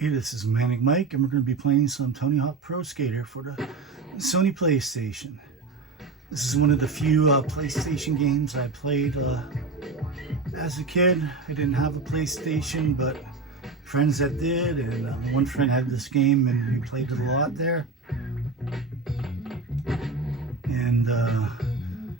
Hey, this is Manic Mike, and we're going to be playing some Tony Hawk Pro Skater for the Sony PlayStation. This is one of the few PlayStation games I played as a kid. I didn't have a PlayStation, but friends that did, and one friend had this game, and we played it a lot there. And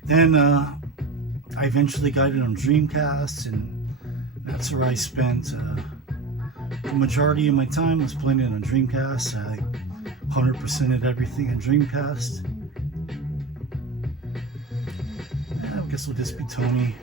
then I eventually got it on Dreamcast, and that's where I spent the majority of my time was playing it on Dreamcast. I 100%ed everything on Dreamcast. Yeah, I guess we'll just be Tony.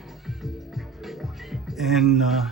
And that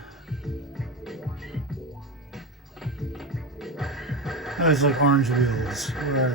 was like orange wheels. Where are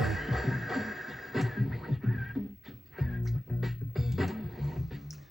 they?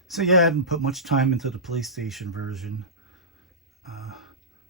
So yeah, I haven't put much time into the PlayStation version.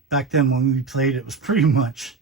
Back then when we played, it was pretty much,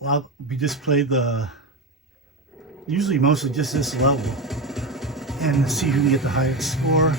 well, we just played usually mostly just this level, and see who can get the highest score.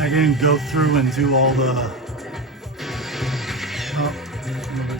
I didn't go through and do all the,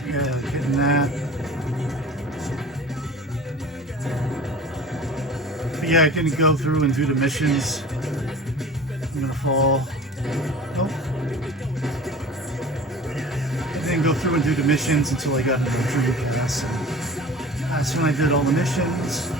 yeah, getting that. But yeah, I didn't go through and do the missions. I'm gonna fall. Nope. I didn't go through and do the missions until I got into the Dreamcast. That's when I did all the missions.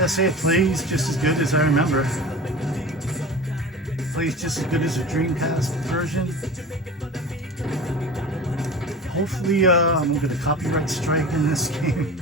I say it plays just as good as I remember. It plays just as good as the Dreamcast version. Hopefully, I'm gonna get a copyright strike in this game.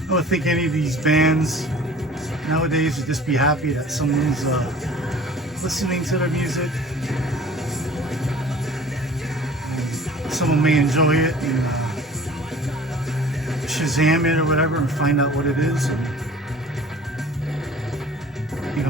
I don't think any of these bands nowadays would just be happy that someone's listening to their music. Someone may enjoy it and Shazam it or whatever and find out what it is, and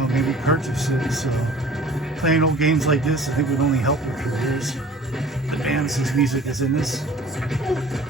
maybe purchase it. So playing old games like this, I think would only help their careers. The bands whose music is in this.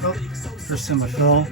Oh, first time I fell.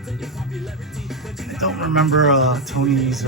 I don't remember Tony's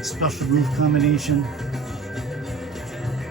special move combination.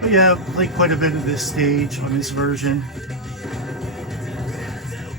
But yeah, I played quite a bit of this stage on this version.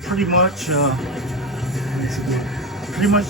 Pretty much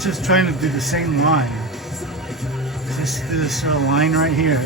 just trying to do the same line. Just this line right here.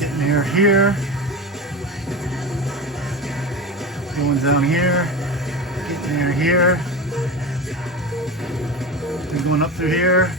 Getting there here. Going down here. Getting there here. And going up through here.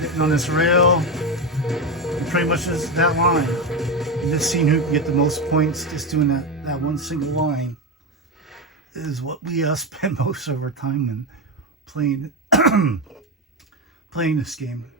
Getting on this rail, and pretty much just that line. And just seeing who can get the most points just doing that one single line is what we spend most of our time in playing playing this game.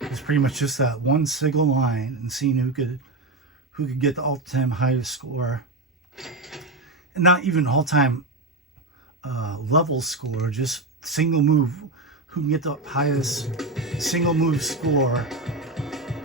It's pretty much just that one single line and seeing who could get the all-time highest score, and not even all-time level score, just single move, who can get the highest single move score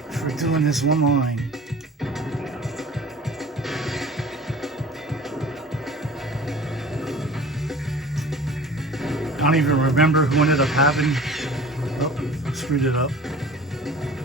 for doing this one line. I don't even remember who ended up having. Oh, I screwed it up.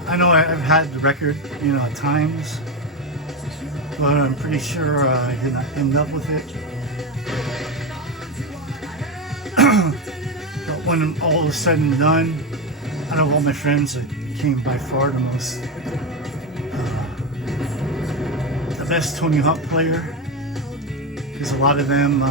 I know I've had the record, at times, but I'm pretty sure I did not end up with it. But when all is said and done, out of all my friends, I became by far the most, the best Tony Hawk player. Because a lot of them,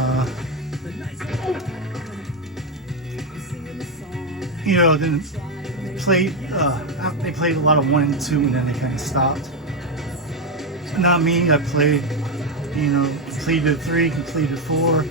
didn't play, they played a lot of 1 and 2 and then they kind of stopped. Not me. I played, completed 3, completed 4,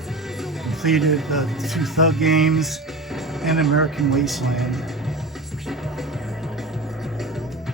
completed the 2 Thug games, and American Wasteland.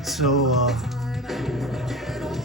So,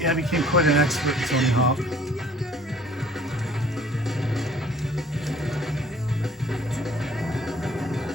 yeah, I became quite an expert in Tony Hawk.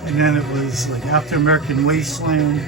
And then it was like after American Wasteland,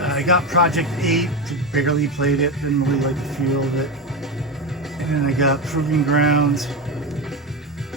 I got Project 8, barely played it, didn't really like the feel of it. And then I got Proving Grounds.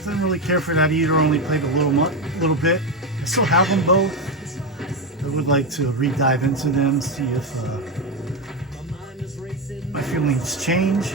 Didn't really really care for that either. Only played a little bit. I still have them both. I would like to re-dive into them, see if my feelings change.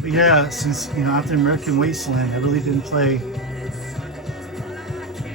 But yeah, since after American Wasteland, I really didn't play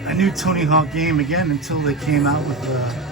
a new Tony Hawk game again until they came out with the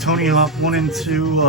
Tony Hawk 1 and 2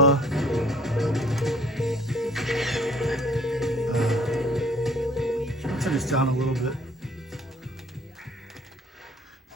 turn this down a little bit.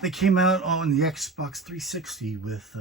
They came out on the Xbox 360 with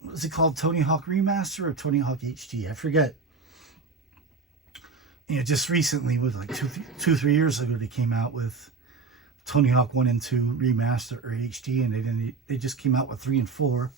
what is it called? Tony Hawk Remaster or Tony Hawk HD? I forget. Just recently, was like 3 years ago, they came out with Tony Hawk 1 and 2 Remaster or HD, and they just came out with 3 and 4,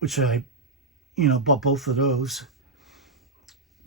which I, bought both of those.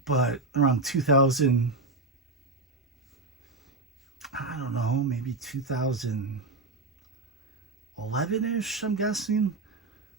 But around 2000, I don't know, maybe 2011-ish, I'm guessing.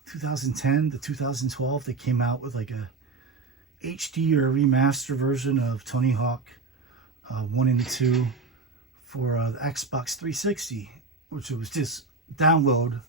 2010 to 2012, they came out with like a HD or a remaster version of Tony Hawk 1 and 2 for the Xbox 360, which was just download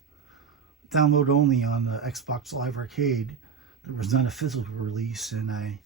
only on the Xbox Live Arcade. There was not a physical release, and I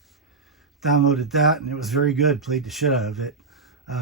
downloaded that, and it was very good. Played the shit out of it.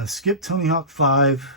Skipped Tony Hawk 5.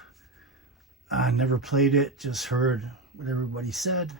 I never played it, just heard what everybody said,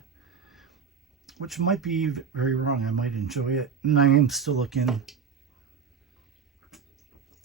which might be very wrong. I might enjoy it, and I am still looking.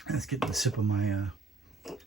Let's get a sip of my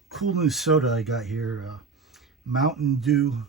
cool new soda I got here. Mountain Dew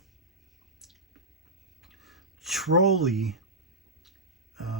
Trolley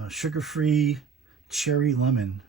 sugar-free cherry lemon.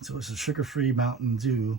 So it's a sugar-free Mountain Dew,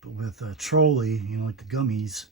but with Trolley, like the gummies,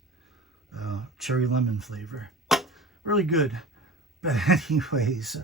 cherry lemon flavor. Really good. But anyways,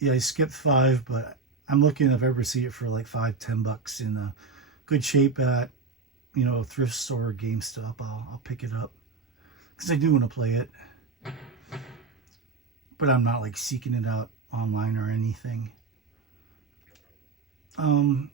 yeah, I skipped 5, but I'm looking if I ever see it for like $5-10 in good shape at, a thrift store or GameStop. I'll pick it up because I do want to play it, but I'm not like seeking it out online or anything. All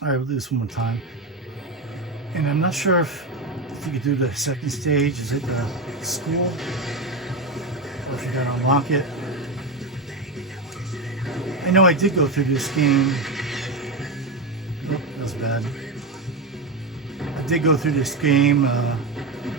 right, we'll do this one more time, and I'm not sure if you could do the second stage. Is it the school? Or if you gotta unlock it. I know I did go through this game. Oh, that was bad. I did go through this game.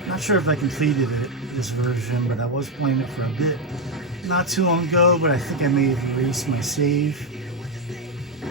Not sure if I completed it, this version, but I was playing it for a bit not too long ago, but I think I may have erased my save.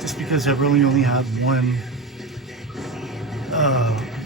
Just because I really only have one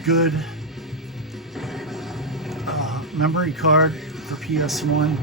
good memory card for PS1.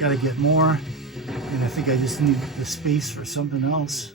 Gotta get more, and I think I just need the space for something else.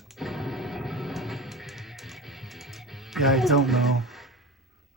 Yeah, I don't know.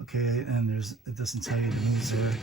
Okay, and it doesn't tell you the moves there.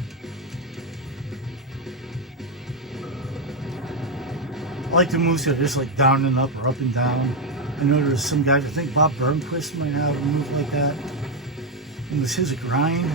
I like the moves that are just like down and up or up and down. I know there's some guys, I think Bob Burnquist might have a move like that. It was his grind.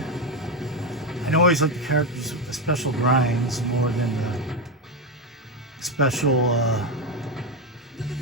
I always like the characters with the special grinds more than the special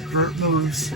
vert moves.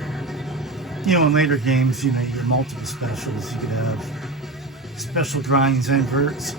In later games, you get multiple specials. You could have special grinds and verts.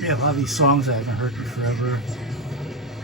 Yeah, a lot of these songs I haven't heard in forever.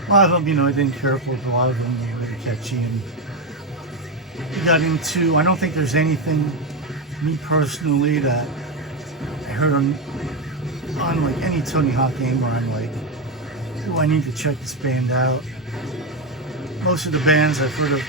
A lot of them, I didn't care for, but a lot of them were really catchy. And we got into, I don't think there's anything, me personally, that I heard on like any Tony Hawk game where I'm like, oh, I need to check this band out. Most of the bands I've heard of,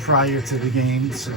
prior to the game, so.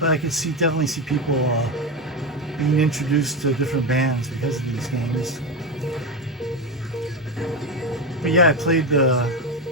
But I could definitely see people being introduced to different bands because of these games. But yeah, I played the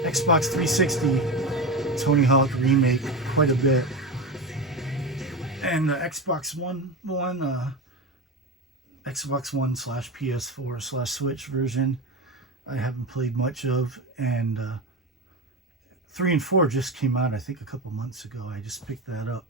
Xbox 360 Tony Hawk remake quite a bit. And the Xbox One /PS4/Switch version, I haven't played much of. And 3 and 4 just came out, I think, a couple months ago. I just picked that up.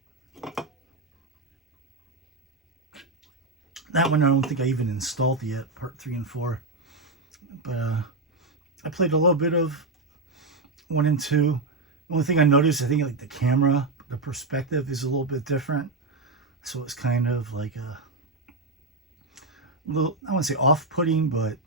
That one I don't think I even installed yet, part 3 and 4. But I played a little bit of 1 and 2. The only thing I noticed, I think like the camera, the perspective is a little bit different. So it's kind of like a little, I wouldn't say off-putting, but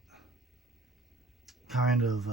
kind of,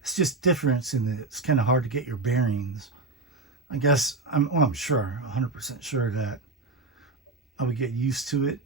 it's just difference in it. It's kind of hard to get your bearings. I guess, I'm sure, 100% sure that I would get used to it.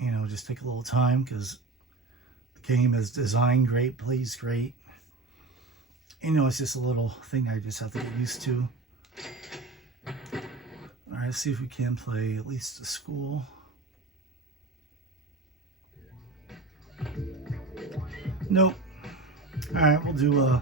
You know, just take a little time because the game is designed great, plays great. You know, it's just a little thing I just have to get used to. Alright, let's see if we can play at least the school. Nope. Alright, we'll do,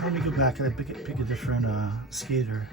let me go back and pick a different, skater.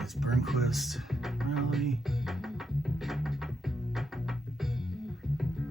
It's Burnquist, Rally.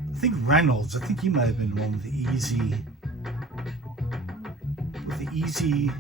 I think Reynolds, I think he might have been the one with the easy,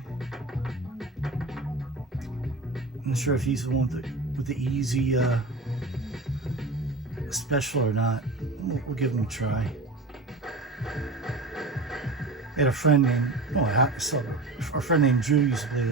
I'm not sure if he's the one with the easy, special or not. We'll give him a try. I had a friend named, our friend named Drew used to play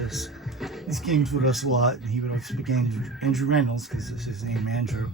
these games with us a lot, and he would always pick Andrew Reynolds because it's his name, Andrew.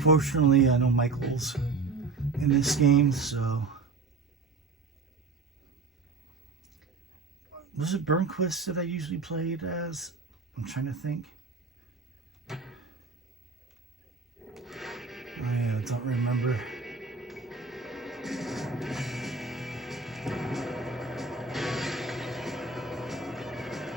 Fortunately, I know Michael's in this game, so. Was it Burnquist that I usually played as? I'm trying to think. Oh yeah, I don't remember.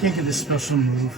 Can't get this special move.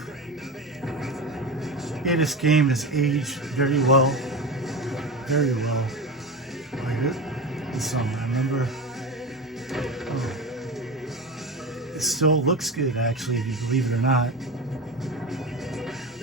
Yeah, this game has aged very well. Very well. Like this song, I remember. Oh. It still looks good, actually, if you believe it or not.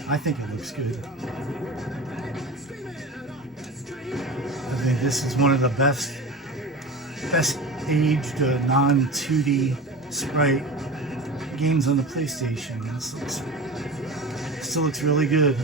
I think it looks good. I think this is one of the best aged non-2D sprite games on the PlayStation. It still looks really good.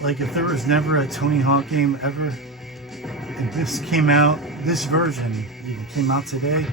Like if there was never a Tony Hawk game ever, and this came out, this version even came out today,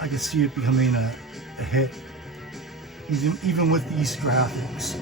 I could see it becoming a hit, even with these graphics.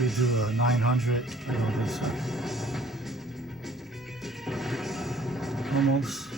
We do a 900, almost.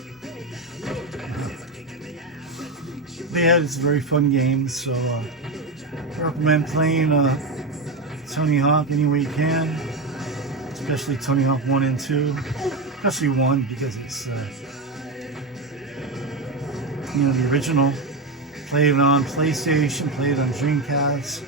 But yeah, it's a very fun game, so I recommend playing Tony Hawk any way you can, especially Tony Hawk 1 and 2, especially 1 because it's, the original. Played it on PlayStation, played it on Dreamcast.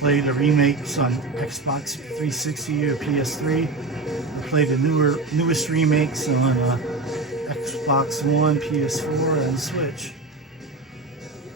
Played the remakes on Xbox 360 or PS3. I played the newest remakes on Xbox One, PS4, and Switch.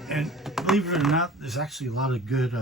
And believe it or not, there's actually a lot of good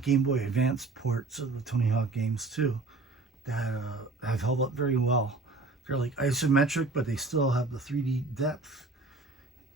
Game Boy Advance ports of the Tony Hawk games too that have held up very well. They're like isometric, but they still have the 3D depth.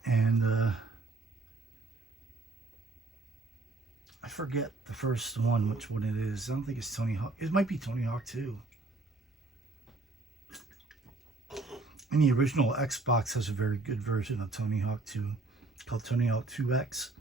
And I forget the first one, which one it is. I don't think it's Tony Hawk. It might be Tony Hawk 2. And the original Xbox has a very good version of Tony Hawk 2 called Tony Hawk 2X.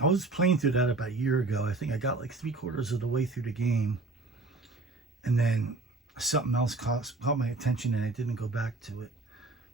I was playing through that about a year ago. I think I got like 3/4 of the way through the game. And then something else caught my attention and I didn't go back to it.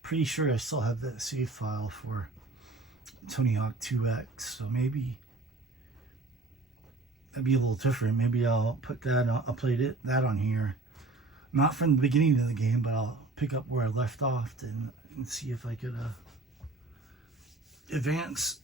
Pretty sure I still have that save file for Tony Hawk 2X, so maybe that'd be a little different. Maybe I'll put that on, I'll play that on here, not from the beginning of the game, but I'll pick up where I left off and see if I could advance,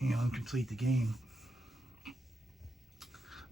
and complete the game.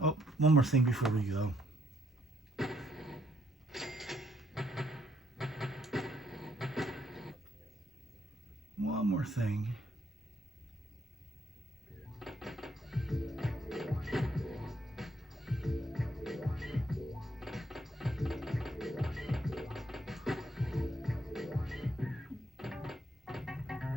Oh, one more thing before we go. One more thing.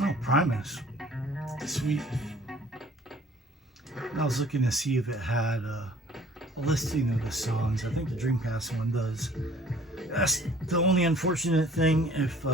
Oh, Primus. Sweet. I was looking to see if it had a listing of the songs. I think the Dreamcast one does. That's the only unfortunate thing if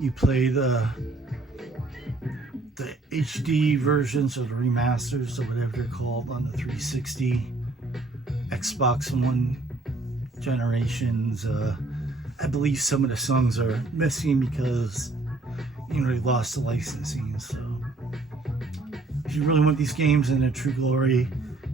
you play the HD versions or the remasters or whatever they're called on the 360 Xbox One generations. I believe some of the songs are missing because they lost the licensing. So if you really want these games in their true glory,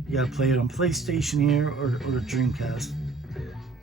you gotta play it on PlayStation here or the Dreamcast.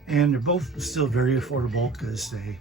And they're both still very affordable because they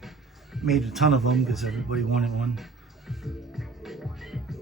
made a ton of them because everybody wanted one.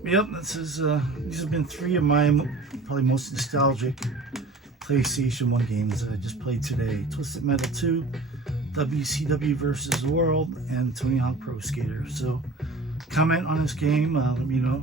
Yep, these have been 3 of my probably most nostalgic PlayStation 1 games that I just played today. Twisted Metal 2, WCW vs. the World, and Tony Hawk Pro Skater. So comment on this game, let me know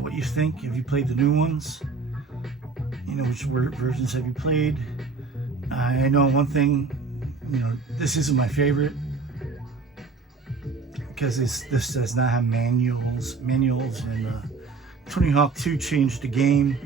what you think. Have you played the new ones? Which versions have you played? I know one thing, this isn't my favorite because this does not have manuals, and Tony Hawk 2 changed the game.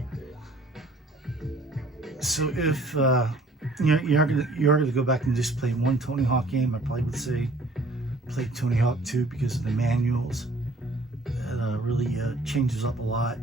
So if you're gonna go back and just play one Tony Hawk game, I probably would say play Tony Hawk 2 because of the manuals. It really changes up a lot.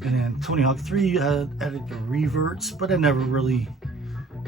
And then Tony Hawk 3 added the reverts, but I never really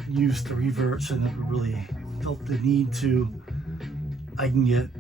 used the reverts. I never really felt the need to. I can get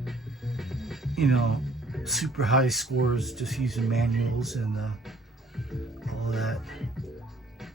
super high scores just using manuals and all that.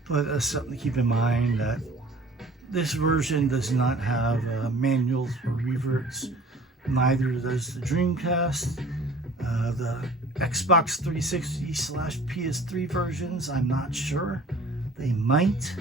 But something to keep in mind that this version does not have manuals or reverts. Neither does the Dreamcast. The Xbox 360/PS3 versions, I'm not sure. They might.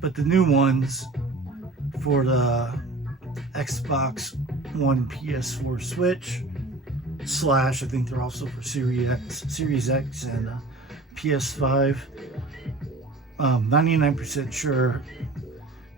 But the new ones for the Xbox One, PS4, Switch, / I think they're also for Series X and PS5. 99% sure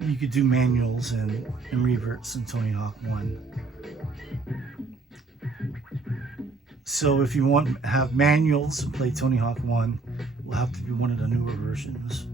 you could do manuals and reverts in Tony Hawk 1. So if you want to have manuals and play Tony Hawk 1, it will have to be one of the newer versions.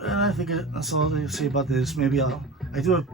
And I think that's all I have to say about this. Maybe I do a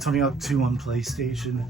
Tony Hawk 2 on PlayStation,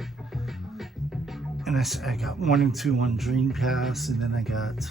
and I got 1 and 2 on Dreamcast, and then I got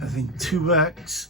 I think 2X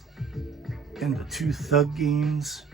and the 2 Thug games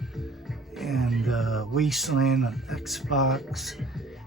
and Wasteland on Xbox,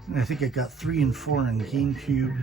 and I think I got 3 and 4 on GameCube.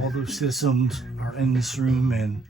All those systems are in this room and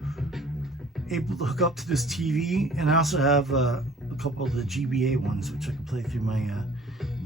able to hook up to this TV, and I also have a couple of the GBA ones which I can play through my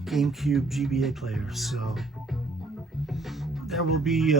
GameCube GBA player. So there will be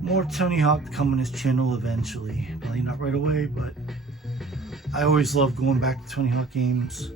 more Tony Hawk to come on this channel eventually. Probably not right away, but I always love going back to Tony Hawk games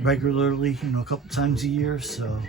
regularly, a couple times a year. So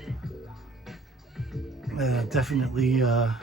definitely I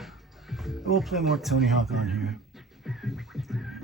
will play more Tony Hawk on here.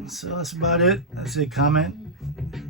So that's about it. That's it. Comment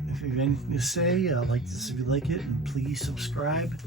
if you have anything to say. Like this if you like it, and please subscribe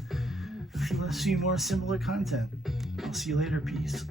if you want to see more similar content. I'll see you later. Peace.